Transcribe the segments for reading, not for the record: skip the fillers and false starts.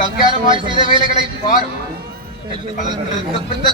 கல்யாணமாய் செய்த வேலைகளை பார்.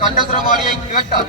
கண்டசுரமாளியை கேட்டார்,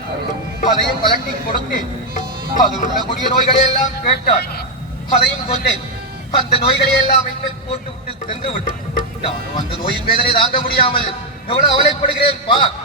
அதையும் கலட்டி கொடுத்தேன். அதில் உள்ள கொடிய நோய்களை எல்லாம் கேட்டார், அதையும் சொன்னேன். அந்த நோய்களை எல்லாம் என்னில் போட்டு விட்டு சென்று விட்டேன். நானும் அந்த நோயின் வேதனை தாங்க முடியாமல் எவ்வளவு அவலைப்படுகிறேன் பார்.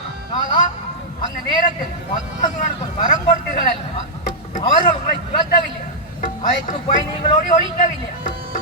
அந்த நேரத்தில் வரம் கொடுத்தீர்கள் அல்லவா? அவர்கள் உங்களை துரத்தவில்லை, அதற்கு போய் நீங்களோடு ஒழிக்கவில்லை.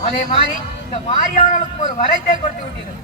அதே மாதிரி இந்த மாரியானவர்களுக்கு ஒரு வரத்தை கொடுத்து விட்டீர்கள்.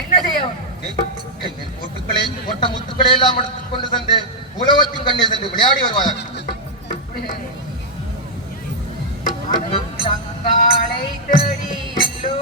என்ன செய்ய போட்ட முத்துக்களை எல்லாம் எடுத்துக் கொண்டு சென்று உலகத்தின் கண்ணே சென்று விளையாடி வருவார்கள். தங்காலை தேடி எல்லோ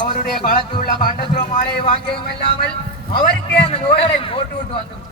அவருடைய காலத்தில் உள்ள கண்டசுரம் மாலையை வாங்கியதும் இல்லாமல் அவருக்கே அந்த நோய்களை போட்டு விட்டு வந்தோம்.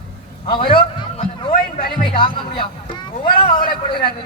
அவரோ அந்த நோயின் வலிமை தாங்க முடியாது எவ்வளவு அவலைப்படுகிறார்.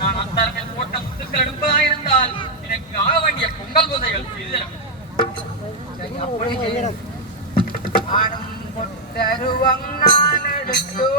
நான் அந்தார்கள் போட்ட முத்துக்கள் எடுப்பதாக இருந்தால் எனக்கு ஆக வேண்டிய பொங்கல் பூசைகள் தருவம் நான் எடுத்தோ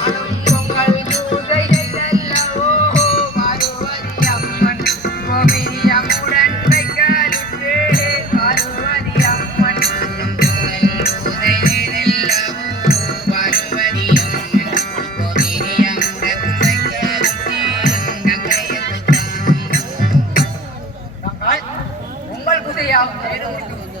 பூசையாகும் செய்து முடித்து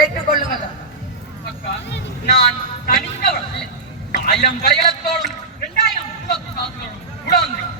ஏற்றுக்கொள்ளுங்கள். அக்கா, நான் தனித்தவள் அல்ல. 1000 படைகளத்தோடும் 2000 காசுகளோடும் கூட வந்தேன்.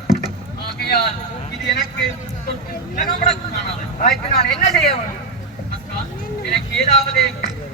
ஆகையால் இது எனக்கு தொட்டு நகமுடக்கானது. அதுக்கு நான் என்ன செய்ய வேண்டும்? அக்கா, எனக்கு ஏதாவது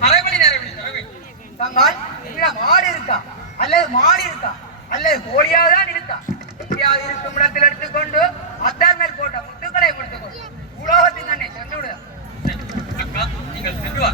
அரைமணி நேரம் தர வேண்டும். தங்கால் உன்னிடம் ஆடு இருக்கா அல்லது மாடு இருக்கா அல்லது கோழியாக தான் இருக்கா? எங்கேயாவது இருக்கும் இடத்தில் எடுத்துக்கொண்டு அத்தார் மேல் போட்ட முத்துக்களை முடித்துக்கொண்டு உலோகத்தின் தன்னை சென்று விடுதா. அக்கா, நீங்கள் சென்று வா.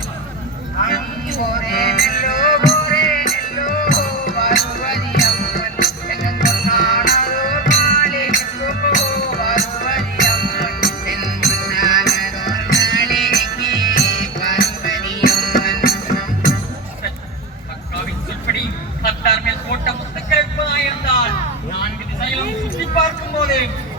அக்காவின் சொற்படி அத்தார் மேல் போட்ட முத்துக்கள் இருப்பதாயிருந்தால் 4 திசையிலும் சுற்றி பார்க்கும் போது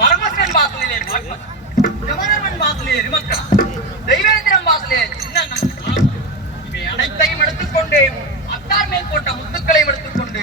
பரமசிவன் வாசலிலே பார்ப்பது, யமதர்மன் வாசலிலே இருமக்கலாம், தெய்வேந்திரன் வாசலிலே சின்ன இவை அனைத்தையும் எடுத்துக்கொண்டு அத்தார் மேல் போட்ட முத்துக்களையும் எடுத்துக்கொண்டு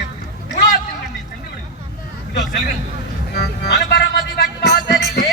உலகத்தின் கண்ணை சென்று விடும். இதோ செல்கிறேன். அனுபரமதி வன் வாசலிலே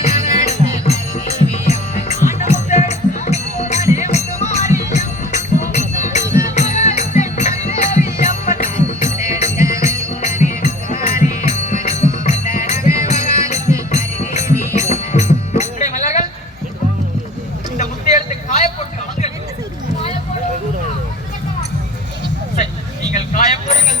நீங்கள் காயப்படுங்கள்.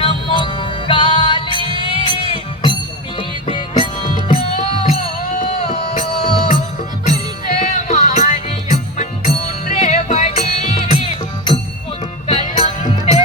நமோ காளி மீது மாரியம்மன் மூன்றே படி முத்தளந்தே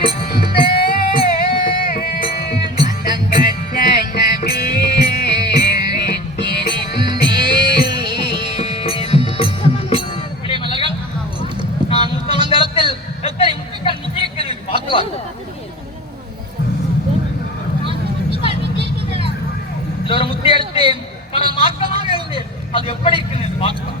ஒரு முத்தி எடுத்து பல மாற்றமாக இருந்தேன். அது எப்படி இருக்குன்னு பார்க்கலாம்.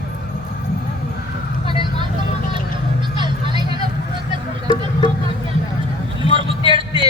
இன்னொரு முத்தி எடுத்து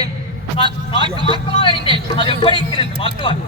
மாற்றமாக இருந்தேன். அது எப்படி இருக்குன்னு பார்க்கலாம்.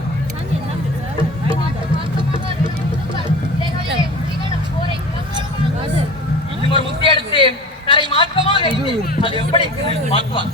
இன்னொரு முத்தி எடுத்து கரை மாற்றமாக இருந்தேன். அது எப்படி இருக்குன்னு பார்க்கலாம்.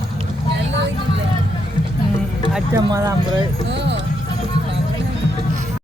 அச்சம்மா தான்